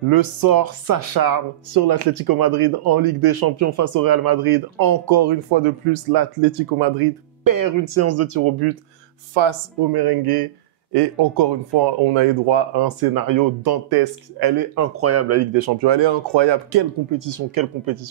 Le sort s'acharne sur l'Atlético Madrid en Ligue des Champions face au Real Madrid. Encore une fois de plus, l'Atlético Madrid perd une séance de tir au but face au merengue. Et encore une fois, on a eu droit à un scénario dantesque. Elle est incroyable, la Ligue des Champions. Elle est incroyable. Quelle compétition,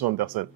Anderson.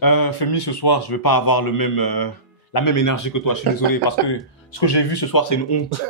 Femi, ce soir, je ne vais pas avoir la même énergie que toi. Je suis désolé parce que ce que j'ai vu ce soir, c'est une honte.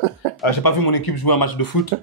J'ai pas vu mon équipe jouer un match de foot.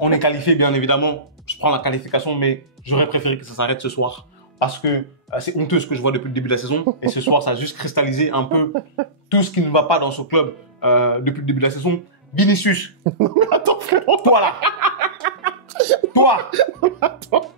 On est qualifié, bien évidemment. Je prends la qualification, mais j'aurais préféré que ça s'arrête ce soir. Parce que c'est honteux ce que je vois depuis le début de la saison. Et ce soir, ça a juste cristallisé un peu tout ce qui ne va pas dans ce club depuis le début de la saison. Vinicius. Attends, frérot. Toi là. Toi. Attends.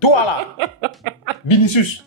Toi là. Vinicius.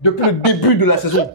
Depuis le début de la saison.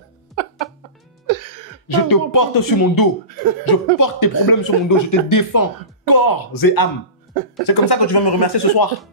Je te porte sur mon dos. Je porte tes problèmes sur mon dos. Je te défends corps et âme. C'est comme ça que tu vas me remercier ce soir.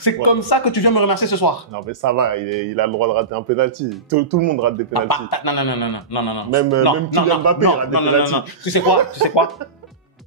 C'est comme ça que tu viens me remercier ce soir. Non, mais ça va, il a le droit de rater un penalty. Tout le monde rate des penalties. Non. Même Kylian Mbappé rate des penalties. Non. Tu sais quoi?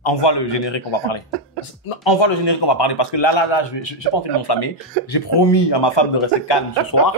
Envoie le générique, on va parler. Envoie le générique, on va parler. Parce que là, je n'ai pas envie de m'enflammer. J'ai promis à ma femme de rester calme ce soir.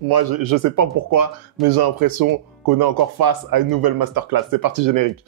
Moi, je sais pas pourquoi, mais j'ai l'impression qu'on est encore face à une nouvelle masterclass. C'est parti, générique.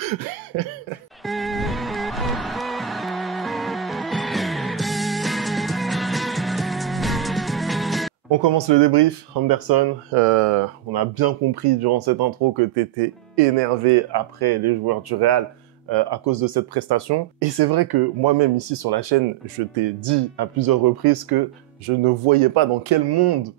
On commence le débrief, Anderson. On a bien compris durant cette intro que tu étais énervé après les joueurs du Real à cause de cette prestation. Et c'est vrai que moi-même ici sur la chaîne, je t'ai dit à plusieurs reprises que je ne voyais pas dans quel monde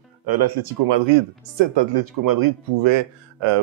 cet Atlético Madrid pouvait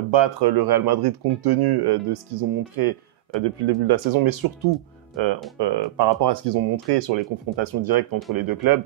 battre le Real Madrid compte tenu de ce qu'ils ont montré depuis le début de la saison, mais surtout par rapport à ce qu'ils ont montré sur les confrontations directes entre les deux clubs.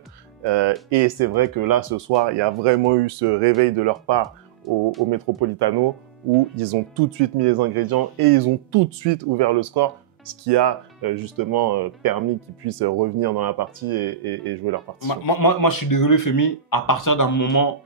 Et c'est vrai que là, ce soir, il y a vraiment eu ce réveil de leur part au Metropolitano où ils ont tout de suite mis les ingrédients et ils ont tout de suite ouvert le score, ce qui a justement permis qu'ils puissent revenir dans la partie et jouer leur partie. Moi, je suis désolé, Femi. À partir d'un moment,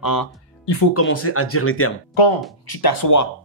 il faut commencer à dire les termes. Quand tu t'assois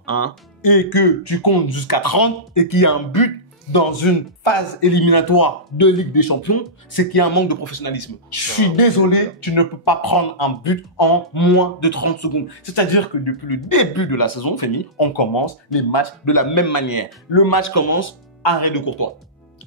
et que tu comptes jusqu'à 30 et qu'il y a un but dans une phase éliminatoire de Ligue des Champions, c'est qu'il y a un manque de professionnalisme. Je suis désolé, tu ne peux pas prendre un but en moins de 30 secondes. C'est-à-dire que depuis le début de la saison, Femi, on commence les matchs de la même manière. Le match commence, arrêt de Courtois.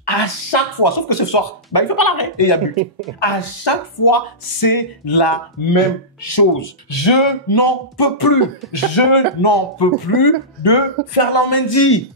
À chaque fois, sauf que ce soir, il ne fait pas l'arrêt et il y a but. À chaque fois, c'est la même chose. Je n'en peux plus. Je n'en peux plus de Ferland Mendy.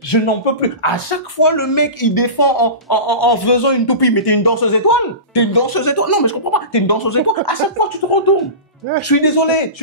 Je n'en peux plus. À chaque fois, le mec, il défend en faisant une toupie. Mais t'es une danseuse étoile. T'es une danseuse étoile. Non, mais je comprends pas. T'es une danseuse étoile. À chaque fois, tu te retournes. Je suis désolé.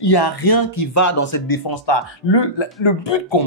Il n'y a rien qui va dans cette défense-là. Le but qu'on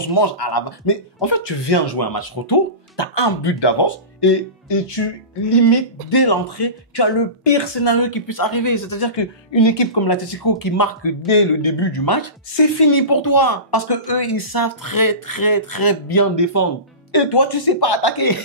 se mange à la base. Mais en fait, tu viens jouer un match retour, tu as un but d'avance et tu limites dès l'entrée, tu as le pire scénario qui puisse arriver. C'est-à-dire qu'une équipe comme l'Atlético qui marque dès le début du match, c'est fini pour toi. Parce que eux, ils savent très bien défendre. Et toi, tu sais pas attaquer.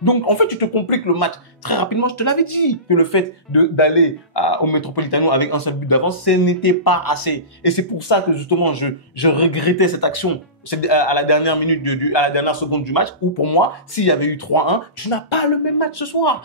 Donc, en fait, tu te compliques le match très rapidement. Je te l'avais dit que le fait d'aller au Metropolitano avec un seul but d'avance, ce n'était pas assez. Et c'est pour ça que, justement, je regrettais cette action à la dernière minute, à la dernière seconde du match, où pour moi, s'il y avait eu 3-1, tu n'as pas le même match ce soir.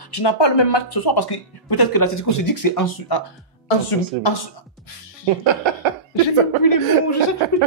Parce que peut-être que l'Atlético se dit que c'est j'ai fait plus les mots,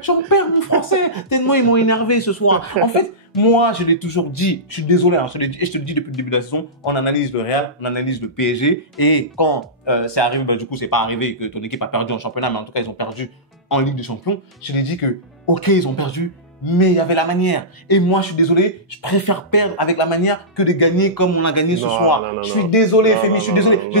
j'en perds mon français, tellement ils m'ont énervé ce soir. En fait, moi, je l'ai toujours dit, je suis désolé, je te l'ai dit, et je te le dis depuis le début de la saison, on analyse le Real, on analyse le PSG, et quand c'est arrivé, du coup, c'est pas arrivé que ton équipe a perdu en championnat, mais en tout cas, ils ont perdu en Ligue des Champions. Je l'ai dit que, ok, ils ont perdu, mais il y avait la manière. Et moi, je suis désolé, je préfère perdre avec la manière que de gagner comme on a gagné ce soir. Je suis désolé, Femi, je suis désolé. Je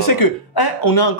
sais que on est un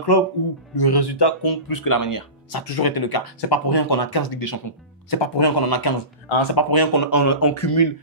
club où le résultat compte plus que la manière. Ça a toujours été le cas. C'est pas pour rien qu'on a 15 Ligues des Champions. C'est pas pour rien qu'on en a 15. C'est pas pour rien qu'on cumule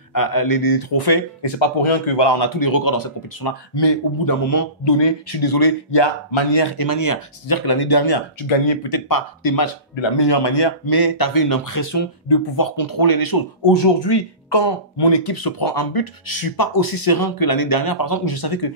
les trophées. Et c'est pas pour rien que voilà, on a tous les records dans cette compétition-là. Mais au bout d'un moment donné, je suis désolé, il y a manière et manière. C'est-à-dire que l'année dernière, tu gagnais peut-être pas tes matchs de la meilleure manière, mais tu avais une impression de pouvoir contrôler les choses. Aujourd'hui, quand mon équipe se prend un but, je suis pas aussi serein que l'année dernière, par exemple, où je savais que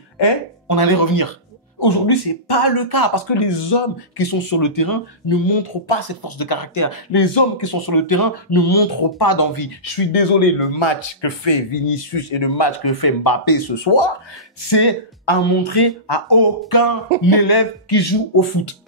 on allait revenir. Aujourd'hui, c'est pas le cas parce que les hommes qui sont sur le terrain ne montrent pas cette force de caractère. Les hommes qui sont sur le terrain ne montrent pas d'envie. Je suis désolé, le match que fait Vinicius et le match que fait Mbappé ce soir, c'est à montrer à aucun élève qui joue au foot.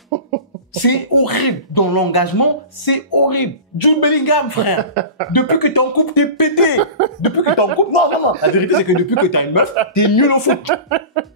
C'est horrible. Dans l'engagement, c'est horrible. Jude Bellingham, frère. Depuis que t'es en couple, t'es pété. Depuis que t'es en couple, non. La vérité, c'est que depuis que t'as une meuf, t'es nul au foot.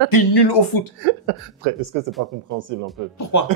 T'es nul au foot. Après, est-ce que c'est pas compréhensible un peu? Pourquoi?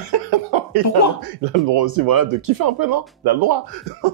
Pourquoi? Il a le droit aussi, voilà, de kiffer un peu, non? Il a le droit.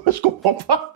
Je comprends pas.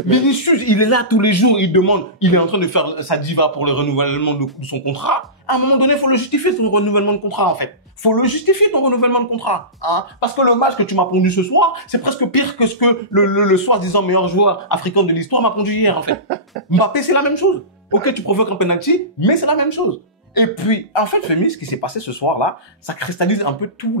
Vinicius, il est là tous les jours, il demande, il est en train de faire sa diva pour le renouvellement de son contrat. À un moment donné, il faut le justifier, son renouvellement de contrat, en fait. Faut le justifier, ton renouvellement de contrat. Hein? Parce que le match que tu m'as pondu ce soir, c'est presque pire que ce que le soi-disant meilleur joueur africain de l'histoire m'a pondu hier, en fait. Mbappé, c'est la même chose. Ok, tu provoques un penalty, mais c'est la même chose. Et puis, en fait, Femi, ce qui s'est passé ce soir-là, ça cristallise un peu tous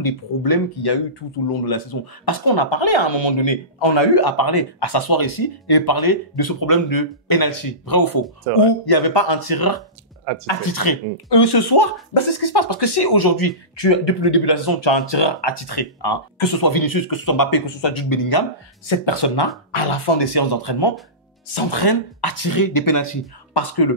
les problèmes qu'il y a eu tout au long de la saison. Parce qu'on a parlé à un moment donné, on a eu à parler, à s'asseoir ici et parler de ce problème de penalty, vrai ou faux, où il n'y avait pas un tireur attitré. Ce soir, bah, c'est ce qui se passe. Parce que si aujourd'hui, depuis le début de la saison, tu as un tireur attitré, hein, que ce soit Vinicius, que ce soit Mbappé, que ce soit Jude Bellingham, cette personne-là, à la fin des séances d'entraînement, s'entraîne à tirer des penalties. Parce que le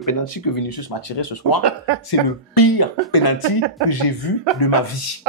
penalty que Vinicius m'a tiré ce soir, c'est le pire penalty que j'ai vu de ma vie.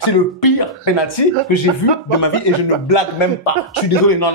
C'est le pire penalty que j'ai vu de ma vie et je ne blague même pas. Je suis désolé, non.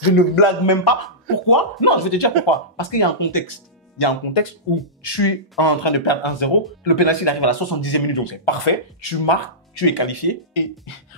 Je ne blague même pas. Pourquoi? Non, je vais te dire pourquoi. Parce qu'il y a un contexte. Il y a un contexte où je suis en train de perdre 1-0. Le penalty il arrive à la 70e minute, donc c'est parfait. Tu marques, tu es qualifié et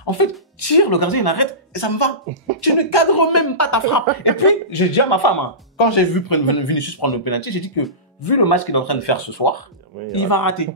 en fait, tire, le gardien il arrête et ça me va. Tu ne cadres même pas ta frappe. Et puis, j'ai dit à ma femme, hein, quand j'ai vu Vinicius prendre le penalty, j'ai dit que vu le match qu'il est en train de faire ce soir, il va rater.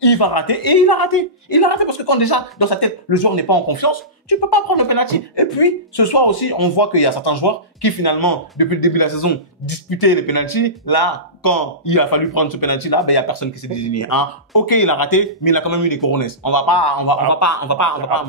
Il va rater et il a raté. Il a raté parce que quand déjà, dans sa tête, le joueur n'est pas en confiance, tu peux pas prendre le penalty. Et puis, ce soir aussi, on voit qu'il y a certains joueurs qui finalement, depuis le début de la saison, disputaient les penalty. Là, quand il a fallu prendre ce penalty-là, ben, il y a personne qui s'est désigné. Hein. Ok, il a raté, mais il a quand même eu des coronesses. On va pas.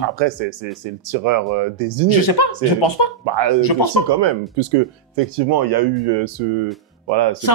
Après, c'est le tireur désigné. Je sais pas, je pense pas. Bah, je pense quand même, puisque effectivement, il y a eu voilà, ce petit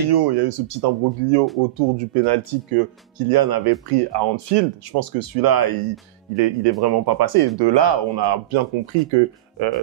il y a eu ce petit imbroglio autour du penalty que Kylian avait pris à Anfield. Je pense que celui-là, il est vraiment pas passé. Et de là, on a bien compris que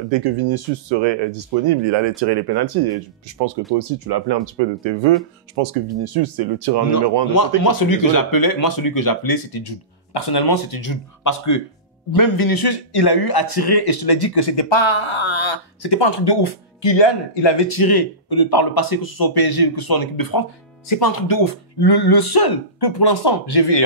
dès que Vinicius serait disponible, il allait tirer les penaltys. Et je pense que toi aussi, tu l'appelais un petit peu de tes vœux. Je pense que Vinicius, c'est le tireur numéro 1 de cette équipe. Moi, celui que j'appelais, c'était Jude. Personnellement, c'était Jude. Parce que même Vinicius, il a eu à tirer et je te l'ai dit que c'était pas un truc de ouf. Kylian, il avait tiré par le passé, que ce soit au PSG ou que ce soit en équipe de France. C'est pas un truc de ouf. Le seul que pour l'instant, j'ai vu, et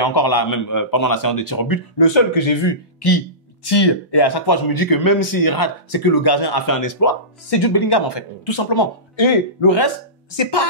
encore là, même pendant la séance de tir au but, le seul que j'ai vu qui tire, et à chaque fois, je me dis que même s'il rate, c'est que le gardien a fait un exploit, c'est Jude Bellingham, en fait. Tout simplement. Et le reste, c'est pas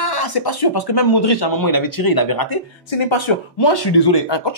sûr. Parce que même Modric, à un moment, il avait tiré, il avait raté. Ce n'est pas sûr. Moi, je suis désolé. Hein, quand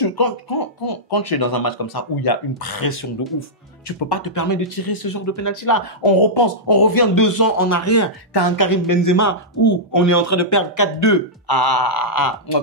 tu es dans un match comme ça, où il y a une pression de ouf, tu peux pas te permettre de tirer ce genre de penalty-là. On revient 2 ans en arrière. T'as un Karim Benzema où on est en train de perdre 4-2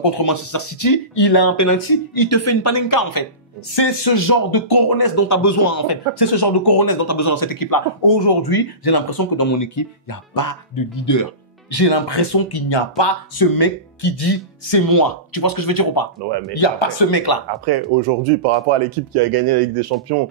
contre Manchester City. Il a un penalty, il te fait une panenka, en fait. C'est ce genre de coronesse dont tu as besoin, en fait. C'est ce genre de coronesse dont tu as besoin dans cette équipe-là. Aujourd'hui, j'ai l'impression que dans mon équipe, il n'y a pas de leader. J'ai l'impression qu'il n'y a pas ce mec qui dit « c'est moi ». Tu vois ce que je veux dire ou pas? Ouais, mais il n'y a pas ce mec-là. Après, aujourd'hui, par rapport à l'équipe qui a gagné la Ligue des Champions,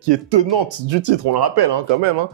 qui est tenante du titre, on le rappelle hein, quand même, hein,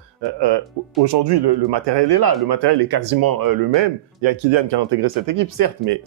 aujourd'hui, le matériel est là. Le matériel est quasiment le même. Il y a Kylian qui a intégré cette équipe, certes, mais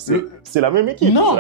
c'est la même équipe. Non,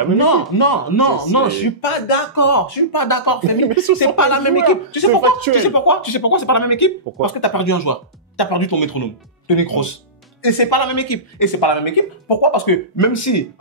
je suis pas d'accord. Je suis pas d'accord, Femi. C'est pas la même équipe. Tu sais pourquoi? C'est pas la même équipe? Pourquoi? Parce que tu as perdu un joueur. Tu as perdu ton métronome, Toni Kroos. Et c'est pas la même équipe. Pourquoi? Parce que même si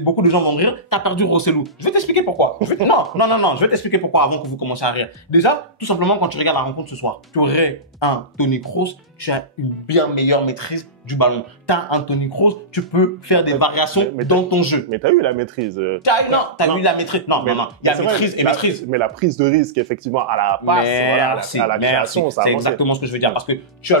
beaucoup de gens vont rire, t'as perdu Rossellou. Je vais t'expliquer pourquoi. Je vais t'expliquer pourquoi avant que vous commenciez à rire. Déjà, tout simplement, quand tu regardes la rencontre ce soir, tu aurais un Toni Kroos, tu as une bien meilleure maîtrise du ballon. T'as un Toni Kroos, tu peux faire des variations dans ton jeu. Mais t'as eu la maîtrise. T'as eu la maîtrise. Non. Il y a maîtrise et maîtrise. Mais la prise de risque, effectivement, à la passe, à la création, ça. C'est exactement ce que je veux dire. Parce que tu as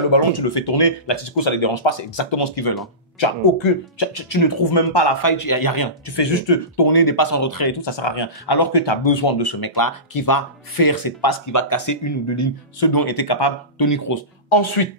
le ballon, tu le fais tourner. L'Atlético, ça les dérange pas. C'est exactement ce qu'ils veulent. Hein. Tu ne trouves même pas la faille. Il y a rien. Tu fais juste tourner des passes en retrait et tout. Ça sert à rien. Alors que tu as besoin de ce mec-là qui va faire cette passe, qui va casser 1 ou 2 lignes. Ce dont était capable Toni Kroos. Ensuite,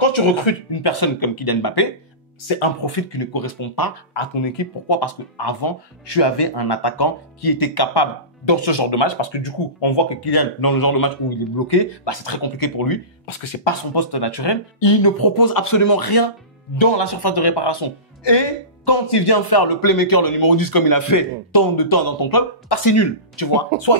quand tu recrutes une personne comme Kylian Mbappé, c'est un profil qui ne correspond pas à ton équipe. Pourquoi? Parce qu'avant, tu avais un attaquant qui était capable dans ce genre de match, parce que du coup, on voit que Kylian, dans le genre de match où il est bloqué, bah, c'est très compliqué pour lui, parce que c'est pas son poste naturel. Il ne propose absolument rien dans la surface de réparation. Et quand il vient faire le playmaker, le numéro 10, comme il a fait tant de temps dans ton club, bah, c'est nul, tu vois. Soit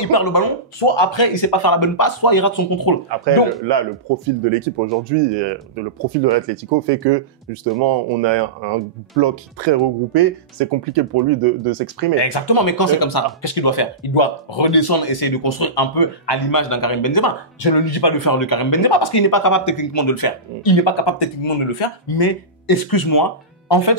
il perd le ballon, soit après, il sait pas faire la bonne passe, soit il rate son contrôle. Après, le profil de l'équipe aujourd'hui, le profil de l'Atlético fait que, justement, on a un bloc très regroupé. C'est compliqué pour lui de s'exprimer. Exactement, mais quand c'est comme ça, qu'est-ce qu'il doit faire? Il doit redescendre, essayer de construire un peu à l'image d'un Karim Benzema. Je ne lui dis pas de faire le Karim Benzema parce qu'il n'est pas capable techniquement de le faire. Il n'est pas capable techniquement de le faire, mais excuse-moi, en fait,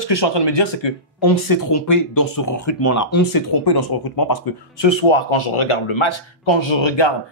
ce que je suis en train de me dire, c'est que on s'est trompé dans ce recrutement-là. On s'est trompé dans ce recrutement parce que ce soir, quand je regarde le match, quand je regarde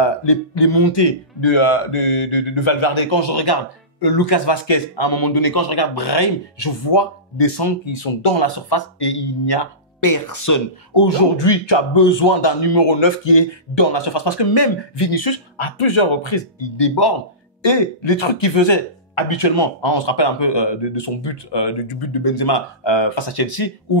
les montées de Valverde, quand je regarde Lucas Vazquez, à un moment donné, quand je regarde Brahim, je vois des centres qui sont dans la surface et il n'y a personne. Aujourd'hui, tu as besoin d'un numéro 9 qui est dans la surface. Parce que même Vinicius, à plusieurs reprises, il déborde. Et les trucs qu'il faisait habituellement, hein, on se rappelle un peu de son but, du but de Benzema face à Chelsea, où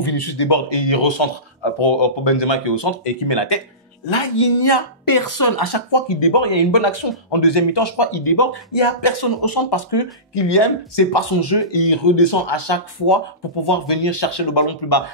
Vinicius déborde et il recentre pour Benzema qui est au centre et qui met la tête. Là, il n'y a personne. À chaque fois qu'il déborde, il y a une bonne action. En deuxième mi-temps, je crois, il déborde. Il n'y a personne au centre parce que Kylian, c'est pas son jeu et il redescend à chaque fois pour pouvoir venir chercher le ballon plus bas.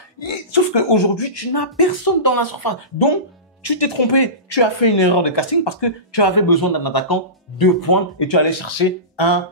Sauf qu'aujourd'hui, tu n'as personne dans la surface. Donc, tu t'es trompé. Tu as fait une erreur de casting parce que tu avais besoin d'un attaquant de pointe et tu allais chercher un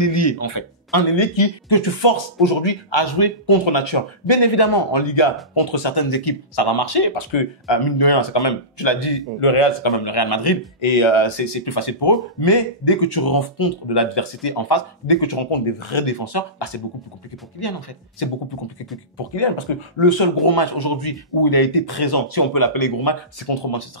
ailier, en fait. Un ailier que tu forces aujourd'hui à jouer contre nature. Bien évidemment, en Liga, contre certaines équipes, ça va marcher parce que, mine de rien, c'est quand même, tu l'as dit, le Real, c'est quand même le Real Madrid et c'est plus facile pour eux. Mais dès que tu rencontres de l'adversité en face, dès que tu rencontres des vrais défenseurs, bah, c'est beaucoup plus compliqué pour Kylian, en fait. C'est beaucoup plus compliqué pour Kylian parce que le seul gros match aujourd'hui où il a été présent, si on peut l'appeler gros match, c'est contre Manchester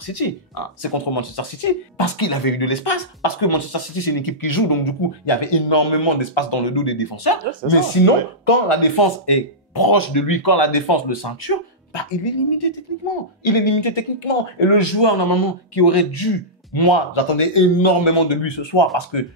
City. Hein. C'est contre Manchester City parce qu'il avait eu de l'espace, parce que Manchester City, c'est une équipe qui joue, donc du coup, il y avait énormément d'espace dans le dos des défenseurs. Ouais, mais sinon, quand la défense est proche de lui, quand la défense le ceinture, bah, il est limité techniquement. Il est limité techniquement. Et le joueur, normalement, qui aurait dû, moi, j'attendais énormément de lui ce soir parce que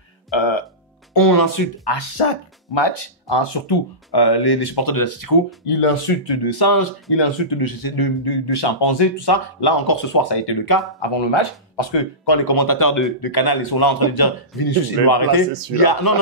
on l'insulte à chaque match, hein, surtout les supporters de l'Atlético, il insulte de singes, il insulte de chimpanzés, tout ça. Là encore ce soir, ça a été le cas avant le match, parce que quand les commentateurs de Canal ils sont là en train de dire Vinicius, il doit arrêter. Il y a, non,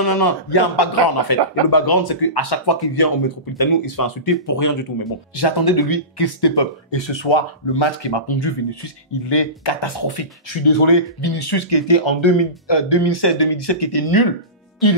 il y a un background en fait. Et le background, c'est qu'à chaque fois qu'il vient au Metropolitano, il se fait insulter pour rien du tout. Mais bon, j'attendais de lui qu'il step up. Et ce soir, le match qui m'a pondu Vinicius, il est catastrophique. Je suis désolé, Vinicius qui était en 2016-2017, qui était nul. Il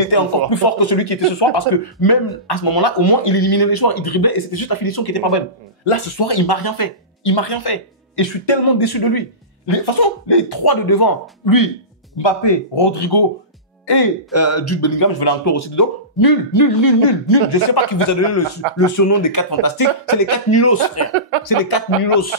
était encore plus fort que celui qui était ce soir parce que même à ce moment-là, au moins, il éliminait les joueurs, il driblait et c'était juste la finition qui était pas bonne. Là, ce soir, il m'a rien fait. Il m'a rien fait. Et je suis tellement déçu de lui. De toute façon, les trois de devant, lui, Mbappé, Rodrigo et Jude Bellingham, je vais l'inclure aussi dedans. Nul. Je sais pas qui vous a donné le surnom des 4 fantastiques. C'est les 4 nulos, frère. C'est les 4 nulos.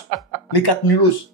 Les 4 nulos.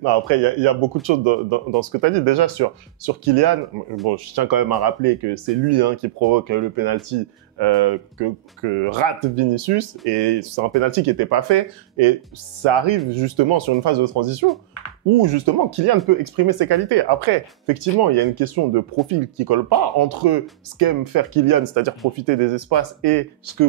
Non, après, il y a beaucoup de choses dans ce que tu as dit. Déjà, sur Kylian, bon, je tiens quand même à rappeler que c'est lui qui provoque le penalty que rate Vinicius. Et c'est un penalty qui n'était pas fait. Et ça arrive justement sur une phase de transition où justement Kylian peut exprimer ses qualités. Après, effectivement, il y a une question de profil qui colle pas entre ce qu'aime faire Kylian, c'est-à-dire profiter des espaces, et ce que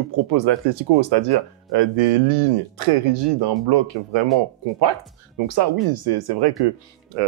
propose l'Atlético, c'est-à-dire des lignes très rigides, un bloc vraiment compact. Donc ça, oui, c'est vrai que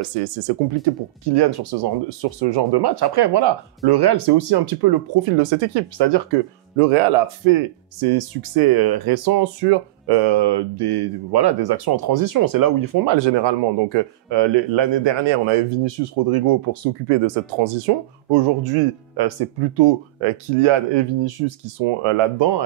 c'est compliqué pour Kylian sur ce genre de match. Après, voilà, le Real, c'est aussi un petit peu le profil de cette équipe. C'est-à-dire que le Real a fait ses succès récents sur des actions en transition. C'est là où ils font mal généralement. Donc l'année dernière, on avait Vinicius Rodrigo pour s'occuper de cette transition. Aujourd'hui, c'est plutôt Kylian et Vinicius qui sont là-dedans,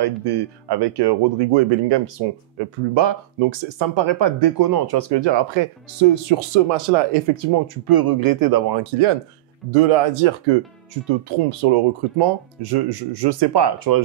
avec Rodrigo et Bellingham qui sont plus bas. Donc ça me paraît pas déconnant, tu vois ce que je veux dire. Après, sur ce match-là, effectivement, tu peux regretter d'avoir un Kylian. De là à dire que tu te trompes sur le recrutement, je sais pas, tu vois,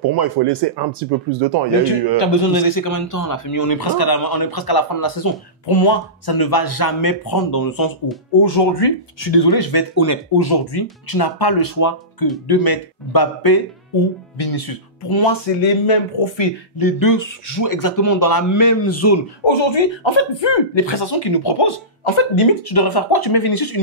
pour moi, il faut laisser un petit peu plus de temps. Tu as besoin de laisser combien de temps, là, Femi? On est presque à la fin de la saison. Pour moi, ça ne va jamais prendre dans le sens où aujourd'hui, je suis désolé, je vais être honnête. Aujourd'hui, tu n'as pas le choix que de mettre Mbappé ou Vinicius. Pour moi, c'est les mêmes profils. Les deux jouent exactement dans la même zone. Aujourd'hui, en fait, vu les prestations qu'ils nous proposent, en fait, limite, tu devrais faire quoi? Tu mets Vinicius une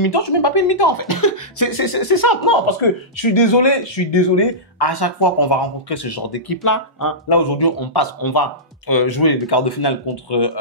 mi-temps, tu mets Mbappé une mi-temps, en fait. C'est simple. Non, parce que je suis désolé, à chaque fois qu'on va rencontrer ce genre d'équipe-là, hein, là, aujourd'hui, on va jouer le quart de finale contre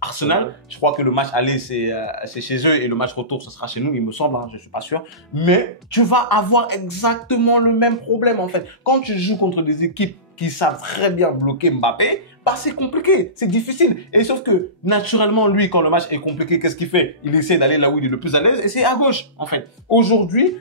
Arsenal. Je crois que le match aller, c'est chez eux et le match retour, ce sera chez nous, il me semble, hein, je suis pas sûr. Mais tu vas avoir exactement le même problème, en fait. Quand tu joues contre des équipes qui savent très bien bloquer Mbappé, bah c'est compliqué, c'est difficile. Et sauf que, naturellement, lui, quand le match est compliqué, qu'est-ce qu'il fait? Il essaie d'aller là où il est le plus à l'aise et c'est à gauche, en fait. Aujourd'hui,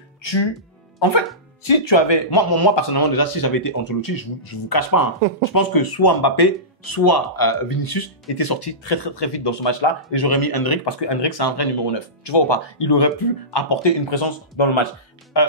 en fait, si tu avais... Moi, personnellement, déjà, si j'avais été Ancelotti, je vous cache pas, hein, je pense que soit Mbappé, soit Vinicius étaient sortis très vite dans ce match-là et j'aurais mis Endrick parce que Endrick, c'est un vrai numéro 9. Tu vois ou pas? Il aurait pu apporter une présence dans le match.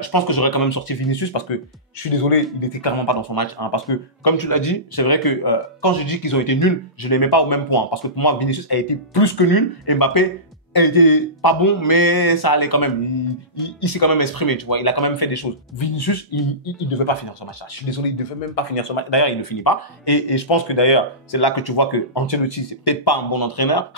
Je pense que j'aurais quand même sorti Vinicius parce que je suis désolé, il n'était clairement pas dans son match. Hein, parce que, comme tu l'as dit, c'est vrai que quand je dis qu'ils ont été nuls, je ne les mets pas au même point. Parce que pour moi, Vinicius a été plus que nul et Mbappé a été pas bon, mais ça allait quand même. Il s'est quand même exprimé, tu vois. Il a quand même fait des choses. Vinicius, il devait pas finir ce match-là. Je suis désolé, il devait même pas finir ce match. D'ailleurs, il ne finit pas. Et je pense que d'ailleurs, c'est là que tu vois que Ancelotti, c'est peut-être pas un bon entraîneur,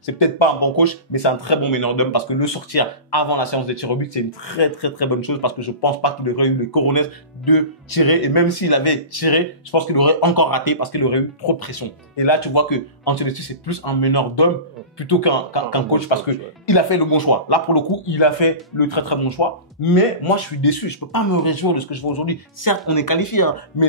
c'est peut-être pas un bon coach, mais c'est un très bon meneur d'hommes parce que le sortir avant la séance de tir au but, c'est une très bonne chose parce que je pense pas qu'il aurait eu le coronets de tirer. Et même s'il avait tiré, je pense qu'il aurait encore raté parce qu'il aurait eu trop de pression. Et là, tu vois que Ancelotti, c'est plus un meneur d'hommes plutôt qu'un coach parce que il a fait le bon choix. Là, pour le coup, il a fait le très bon choix. Mais moi, je suis déçu. Je peux pas me réjouir de ce que je vois aujourd'hui. Certes, on est qualifié, hein, mais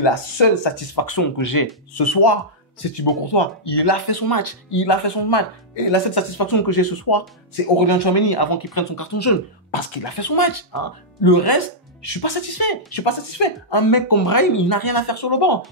la seule satisfaction que j'ai ce soir, c'est Thibaut Courtois. Il a fait son match. Et la seule satisfaction que j'ai ce soir, c'est Aurélien Tchouaméni avant qu'il prenne son carton jaune. Parce qu'il a fait son match. Hein. Le reste, je suis pas satisfait. Un mec comme Brahim, il n'a rien à faire sur le banc.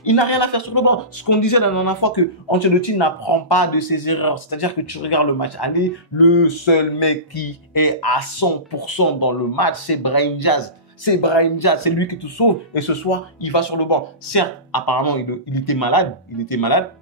Ce qu'on disait la dernière fois que Ancelotti n'apprend pas de ses erreurs. C'est-à-dire que tu regardes le match aller, le seul mec qui est à 100% dans le match, c'est Brahim Diaz. C'est lui qui te sauve. Et ce soir, il va sur le banc. Certes, apparemment, il était malade,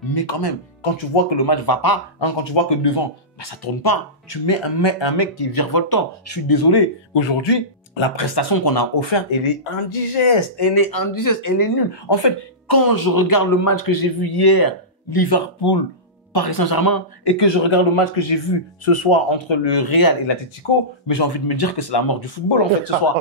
mais quand même, quand tu vois que le match va pas, hein, quand tu vois que devant, bah, ça tourne pas, tu mets un mec qui est virevoltant. Je suis désolé. Aujourd'hui, la prestation qu'on a offerte, elle est indigeste, elle est nulle. En fait, quand je regarde le match que j'ai vu hier, Liverpool, Paris Saint-Germain, et que je regarde le match que j'ai vu ce soir entre le Real et l'Atlético, mais j'ai envie de me dire que c'est la mort du football, en fait, ce soir.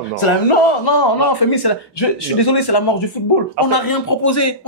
Non, Femi, je suis désolé, c'est la mort du football. On n'a rien proposé.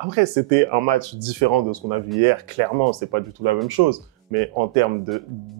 Après, c'était un match différent de ce qu'on a vu hier. Clairement, c'est pas du tout la même chose. Mais en termes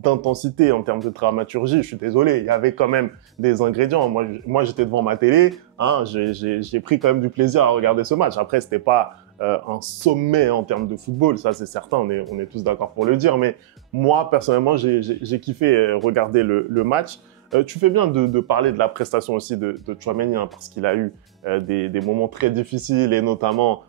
d'intensité, en termes de dramaturgie, je suis désolé, il y avait quand même des ingrédients. Moi j'étais devant ma télé, hein, j'ai pris quand même du plaisir à regarder ce match. Après, c'était pas un sommet en termes de football, ça c'est certain, on est tous d'accord pour le dire. Mais moi, personnellement, j'ai kiffé regarder le match. Tu fais bien de parler de la prestation aussi de Tchouaméni, hein, parce qu'il a eu des moments très difficiles, et notamment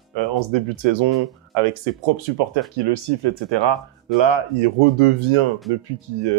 en ce début de saison, avec ses propres supporters qui le sifflent, etc. Là, il redevient, depuis qu'il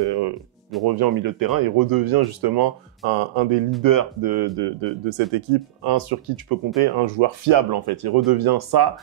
revient au milieu de terrain, il redevient justement un des leaders de cette équipe, un sur qui tu peux compter, un joueur fiable en fait. Il redevient ça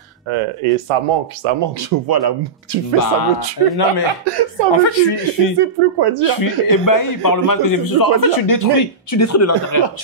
et ça manque. Je vois la moue que tu fais, ça me tue. Non mais en fait, je sais plus quoi dire. Je suis ébahi par le match que j'ai vu ce soir. En fait, tu détruis de l'intérieur.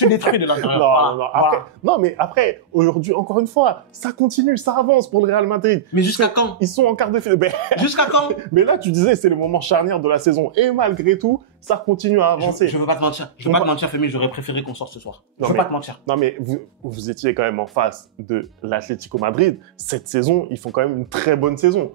Non, mais après, aujourd'hui, encore une fois, ça continue, ça avance pour le Real Madrid. Mais jusqu'à quand? Ils sont en quart de finale. Jusqu'à quand? Mais là, tu disais, c'est le moment charnière de la saison. Et malgré tout, ça continue à avancer. Je veux pas te mentir. Femi, j'aurais préféré qu'on sorte ce soir. Je veux pas te mentir. Non, mais vous étiez quand même en face de l'Atlético Madrid. Cette saison, ils font quand même une très bonne saison.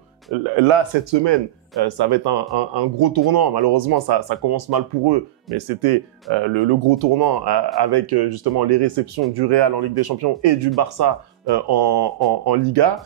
Là, cette semaine, ça va être un gros tournant. Malheureusement, ça commence mal pour eux. Mais c'était le gros tournant avec justement les réceptions du Real en Ligue des Champions et du Barça en Liga.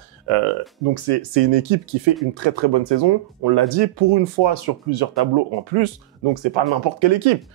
Donc, c'est une équipe qui fait une très bonne saison. On l'a dit, pour une fois, sur plusieurs tableaux en plus. Donc, c'est pas n'importe quelle équipe.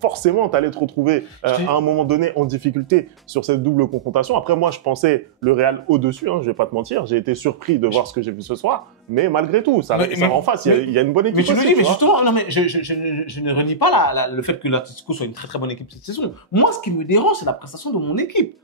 Forcément, tu allais te retrouver à un moment donné en difficulté sur cette double confrontation. Après, moi, je pensais le Real au-dessus, hein, je vais pas te mentir. J'ai été surpris de voir ce que j'ai vu ce soir. Mais malgré tout, ça en face. Il y a une bonne équipe. Mais tu le dis, mais justement, non, mais je ne renie pas le fait que l'Atlético soit une très très bonne équipe cette saison. Moi, ce qui me dérange, c'est la prestation de mon équipe.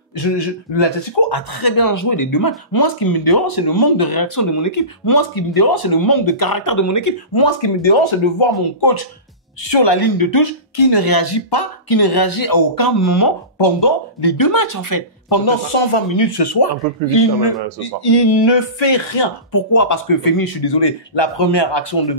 L'Atlético a très bien joué les deux matchs. Moi, ce qui me dérange, c'est le manque de réaction de mon équipe. Moi, ce qui me dérange, c'est le manque de caractère de mon équipe. Moi, ce qui me dérange, c'est de voir mon coach sur la ligne de touche qui ne réagit pas, qui ne réagit à aucun moment pendant les deux matchs, en fait. Pendant 120 minutes ce soir, un peu plus vite quand même ce soir. Il ne fait rien. Pourquoi? Parce que Femi, je suis désolé, la première action de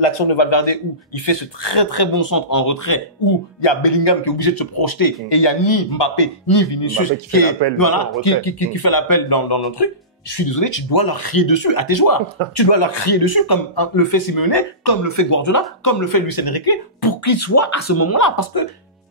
l'action de Valverde où il fait ce très très bon centre en retrait, où il y a Bellingham qui est obligé de se projeter et il y a ni Mbappé ni Vinicius qui fait l'appel dans le truc. Je suis désolé, tu dois leur crier dessus à tes joueurs. Tu dois leur crier dessus comme le fait Simeone, comme le fait Guardiola, comme le fait Luis Enrique, pour qu'ils soient à ce moment-là. Parce que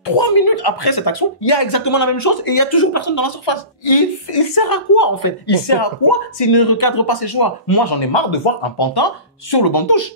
3 minutes après cette action, il y a exactement la même chose et il y a toujours personne dans la surface. Il sert à quoi, en fait? Il sert à quoi s'il ne recadre pas ses joueurs? Moi, j'en ai marre de voir un pantin sur le banc de touche.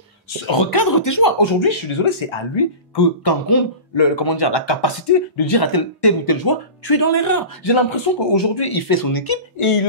Recadre tes joueurs. Aujourd'hui, je suis désolé, c'est à lui qu'incombe la capacité de dire à tel ou tel joueur, tu es dans l'erreur. J'ai l'impression qu'aujourd'hui, il fait son équipe et il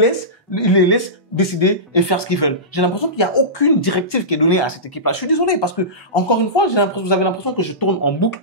les laisse décider et faire ce qu'ils veulent. J'ai l'impression qu'il n'y a aucune directive qui est donnée à cette équipe-là. Je suis désolé parce que, encore une fois, vous avez l'impression que je tourne en boucle.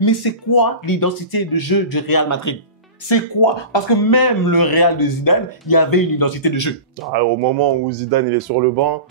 Mais c'est quoi l'identité de jeu du Real Madrid? C'est quoi? Parce que même le Real de Zidane, il y avait une identité de jeu. Au moment où Zidane il est sur le banc,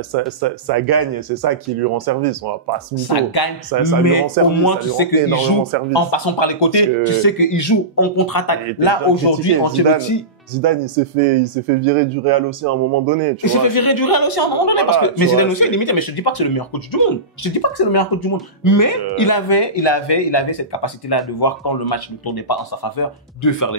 ça gagne, c'est ça qui lui rend service. On va pas se mytho. Ça gagne, ça lui rend service. Au moins, tu sais qu'il joue en passant par les côtés. Tu sais qu'il joue en contre-attaque. Là, aujourd'hui, Ancelotti... Zidane, il s'est fait virer du Real aussi à un moment donné. Il s'est fait virer du Real aussi à un moment donné. Mais Zidane aussi, limite, mais je te dis pas que c'est le meilleur coach du monde. Je te dis pas que c'est le meilleur coach du monde. Mais il avait cette capacité-là de voir quand le match ne tournait pas en sa faveur, de faire les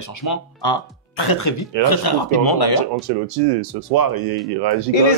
changements, hein, très très vite, très rapidement d'ailleurs. Ancelotti, ce soir, il réagit quand même.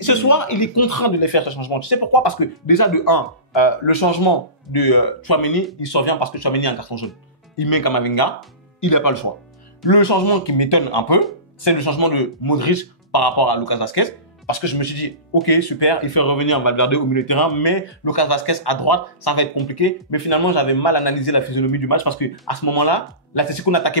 Ce soir, il est contraint de les faire, ces changements. Tu sais pourquoi? Parce que déjà, de 1, le changement de Tchouaméni, il survient parce que Tchouaméni a un carton jaune. Il met Kamavinga, il n'a pas le choix. Le changement qui m'étonne un peu, c'est le changement de Modric par rapport à Lucas Vazquez. Parce que je me suis dit, ok, super, il fait revenir Valverde au milieu de terrain, mais Lucas Vazquez à droite, ça va être compliqué. Mais finalement, j'avais mal analysé la physionomie du match parce que à ce moment-là, l'Atlético n'attaquait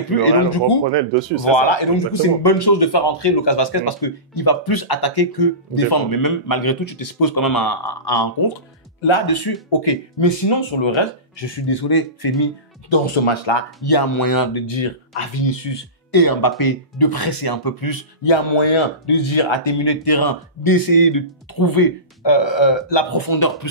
plus. Et donc, du coup, le dessus, voilà. Et donc, du coup, c'est une bonne chose de faire entrer Lucas Vazquez parce que il va plus attaquer que défendre. Mais même, malgré tout, tu t'exposes quand même à un contre. Là-dessus, ok. Mais sinon, sur le reste, je suis désolé, Femi, dans ce match-là, il y a moyen de dire à Vinicius et à Mbappé de presser un peu plus. Il y a moyen de dire à tes milieux de terrain d'essayer de trouver la profondeur plus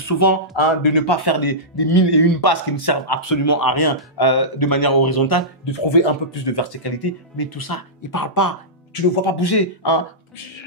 souvent, hein, de ne pas faire des 1001 passes qui ne servent absolument à rien de manière horizontale, de trouver un peu plus de verticalité. Mais tout ça, il parle pas. Tu ne le vois pas bouger, hein.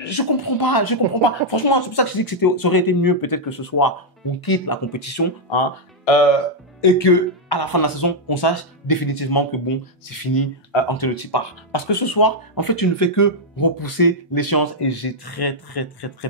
Je comprends pas. Franchement, c'est pour ça que je dis que ça aurait été mieux peut-être que ce soir, on quitte la compétition, hein, et que à la fin de la saison, on sache définitivement que bon, c'est fini, Ancelotti part. Parce que ce soir, en fait, tu ne fais que repousser l'échéance et j'ai très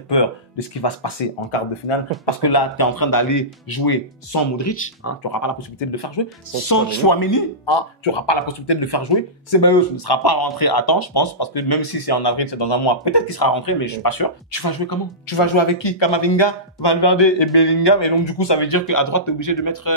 peur de ce qui va se passer en quart de finale. Parce que là, tu es en train d'aller jouer sans Modric, hein, tu n'auras pas la possibilité de le faire jouer. Sans Tchouaméni, hein, tu n'auras pas la possibilité de le faire jouer. Ceballos ne sera pas rentré à temps, je pense, parce que même si c'est en avril, c'est dans un mois, peut-être qu'il sera rentré, mais je suis pas sûr. Tu vas jouer comment? Tu vas jouer avec qui? Kamavinga, Valverde et Bellingham, et donc du coup, ça veut dire qu'à droite, tu es obligé de mettre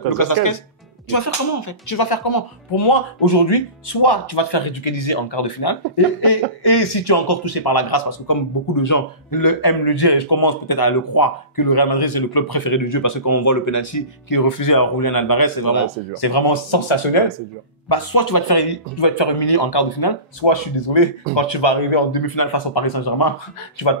Lucas Vazquez. Tu vas faire comment en fait? Tu vas faire comment? Pour moi, aujourd'hui, soit tu vas te faire ridiculiser en quart de finale, et si tu es encore touché par la grâce, parce que comme beaucoup de gens aiment le dire, et je commence peut-être à le croire, que le Real Madrid c'est le club préféré de Dieu, parce que quand on voit le penalty qui est refusé à Julián Alvarez, c'est vraiment sensationnel. C'est dur. Bah, soit tu vas te faire humilier en quart de finale, soit je suis désolé, quand tu vas arriver en demi-finale face au Paris Saint-Germain, tu vas te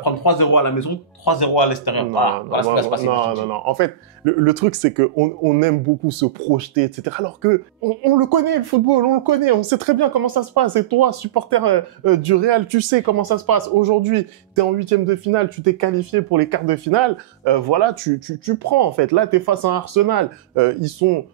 prendre 3-0 à la maison, 3-0 à l'extérieur. Voilà ce qui va se passer. Non. En fait, le truc, c'est qu'on aime beaucoup se projeter, etc. Alors que on le connaît, le football, on le connaît, on sait très bien comment ça se passe. Et toi, supporter du Real, tu sais comment ça se passe. Aujourd'hui, tu es en 8e de finale, tu t'es qualifié pour les quarts de finale. Voilà, tu prends, en fait. Là, tu es face à un Arsenal. Ils sont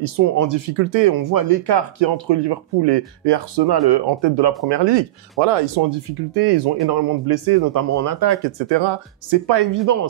ils sont en difficulté. On voit l'écart qu'il y a entre Liverpool et Arsenal en tête de la Première Ligue. Voilà, ils sont en difficulté, ils ont énormément de blessés, notamment en attaque, etc. C'est pas évident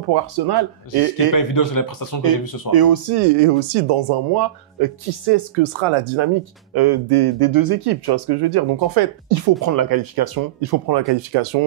pour Arsenal. Ce qui est pas évident, c'est les prestations que j'ai vues ce soir. Et aussi, dans un mois, qui sait ce que sera la dynamique des deux équipes, tu vois ce que je veux dire. Donc en fait, il faut prendre la qualification.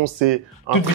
C'est un toute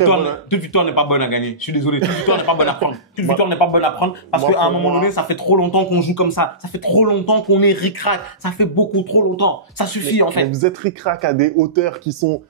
victoire n'est pas bonne à gagner. Je suis désolé, toute victoire n'est pas bonne à prendre. Toute victoire n'est pas bonne à prendre parce qu'à un moment donné, ça fait trop longtemps qu'on joue comme ça. Ça fait trop longtemps qu'on est ric-rac. Ça fait beaucoup trop longtemps. Ça suffit en fait. Mais vous êtes ric-rac à des hauteurs qui sont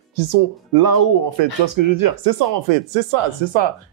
là-haut, en fait. Tu vois ce que je veux dire? C'est ça, en fait. C'est ça.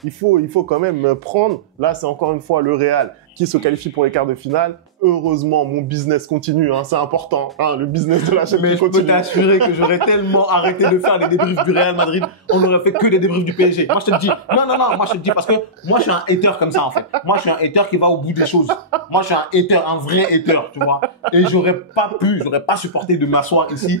Il faut quand même prendre. Là, c'est encore une fois le Real qui se qualifie pour les quarts de finale. Heureusement, mon business continue, hein, c'est important, hein, le business de la chaîne Mais continue. je peux t'assurer que j'aurais tellement arrêté de faire des débriefs du Real Madrid, on n'aurait fait que des débriefs du PSG. Moi, je te le dis. Non, moi, je te le dis parce que moi, je suis un hater comme ça, en fait. Moi, je suis un hater qui va au bout des choses. Moi, je suis un hater, un vrai hater, tu vois. Et j'aurais pas supporté de m'asseoir ici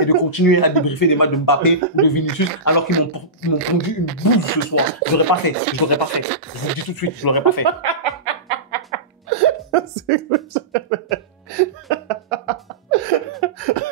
et de continuer à débriefer des matchs de Mbappé ou de Vinicius alors qu'ils m'ont pondu une bouse ce soir. Je l'aurais pas fait. Je vous le dis tout de suite, je l'aurais pas fait.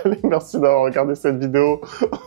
Allez, merci d'avoir regardé cette vidéo.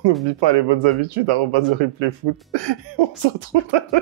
N'oublie pas les bonnes habitudes, @replayfoot. On se retrouve dans la